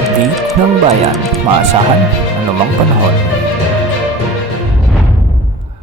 update ng bayan, maasahan anumang panahon.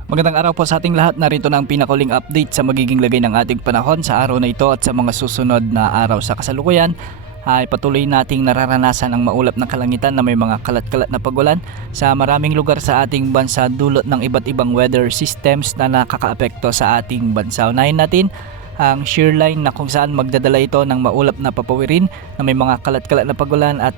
Magandang araw po sa ating lahat. Narito na ang pinakaling update sa magiging lagay ng ating panahon sa araw na ito at sa mga susunod na araw. Sa kasalukuyan ay patuloy nating nararanasan ang maulap na kalangitan na may mga kalat-kalat na pagulan sa maraming lugar sa ating bansa dulot ng iba't ibang weather systems na nakakaapekto sa ating bansa. Unahin natin ang shear line na kung saan magdadala ito ng maulap na papawirin na may mga kalat-kalat na pagulan at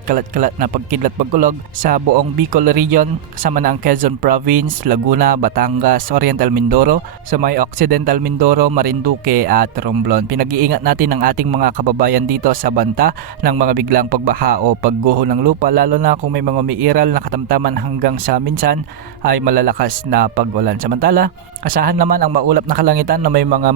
kalat-kalat na pagkidlat pagkulog sa buong Bicol region kasama na ang Quezon Province, Laguna, Batangas, Oriental Mindoro, sa may Occidental Mindoro, Marinduque at Romblon. Pinag-iingat natin ang ating mga kababayan dito sa banta ng mga biglang pagbaha o pagguho ng lupa, lalo na kung may mga umiiral na katamtaman hanggang sa minsan ay malalakas na pagulan. Samantala, asahan naman ang maulap na kalangitan na may mga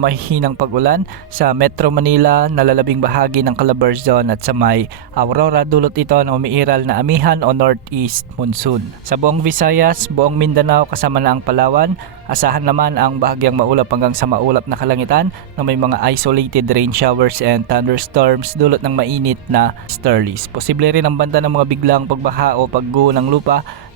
mahihinang pagulan sa Metro Manila, nalalabing bahagi ng Calabarzon at sa may Aurora, dulot ito ng umiiral na amihan o northeast monsoon. Sa buong Visayas, buong Mindanao kasama na ang Palawan, asahan naman ang bahagyang maulap hanggang sa maulap na kalangitan na may mga isolated rain showers and thunderstorms dulot ng mainit na sterlies. Posible rin ang banta ng mga biglang pagbaha o pagguho ng lupa,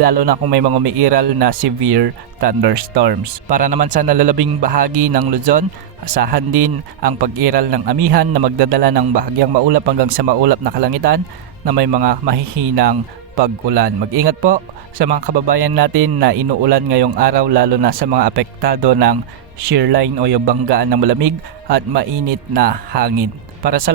lalo na kung may mga umiiral na severe thunderstorms. Para naman sa nalalabing bahagi ng Luzon, asahan din ang pag-iral ng amihan na magdadala ng bahagyang maulap hanggang sa maulap na kalangitan na may mga mahihinang pag-ulan. Mag-ingat po sa mga kababayan natin na inuulan ngayong araw, lalo na sa mga apektado ng shear line o yung banggaan ng malamig at mainit na hangin. Para sa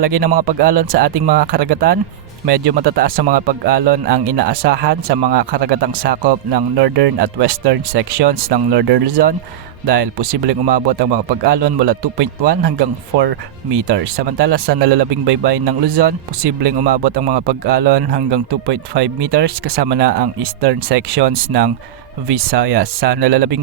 lagay ng mga pag-alon sa ating mga karagatan, medyo matataas sa mga pag-alon ang inaasahan sa mga karagatang sakop ng northern at western sections ng Northern Luzon dahil posibleng umabot ang mga pag-alon mula 2.1 hanggang 4 meters. Samantala sa nalalabing baybayin ng Luzon, posibleng umabot ang mga pag-alon hanggang 2.5 meters kasama na ang eastern sections ng Visayas. Sa nalalabing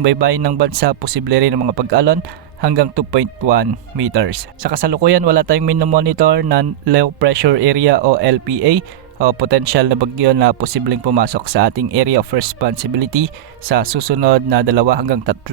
baybayin ng bansa, posible rin ang mga pag-alon hanggang 2.1 meters. Sa kasalukuyan, wala tayong minomonitor na low pressure area o LPA o potential na bagyo na posibleng pumasok sa ating area of responsibility sa susunod na 2 hanggang 3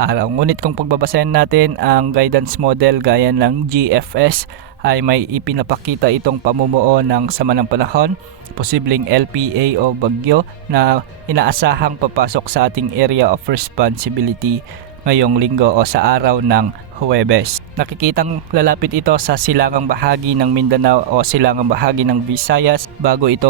araw. Ngunit kung pagbabasahin natin ang guidance model gaya ng GFS, ay may ipinapakita itong pamumuo ng sama ng panahon, posibleng LPA o bagyo na inaasahang papasok sa ating area of responsibility ngayong linggo o sa araw ng Huwebes. Nakikitang lalapit ito sa silangang bahagi ng Mindanao o silangang bahagi ng Visayas bago ito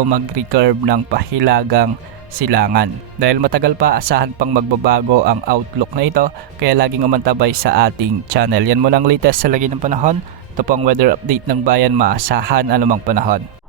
mag-recurve ng pahilagang silangan. Dahil matagal pa, asahan pang magbabago ang outlook na ito, kaya laging umantabay sa ating channel. Yan muna ang latest sa lagi ng panahon. Ito po ang weather update ng bayan, maasahan anumang panahon.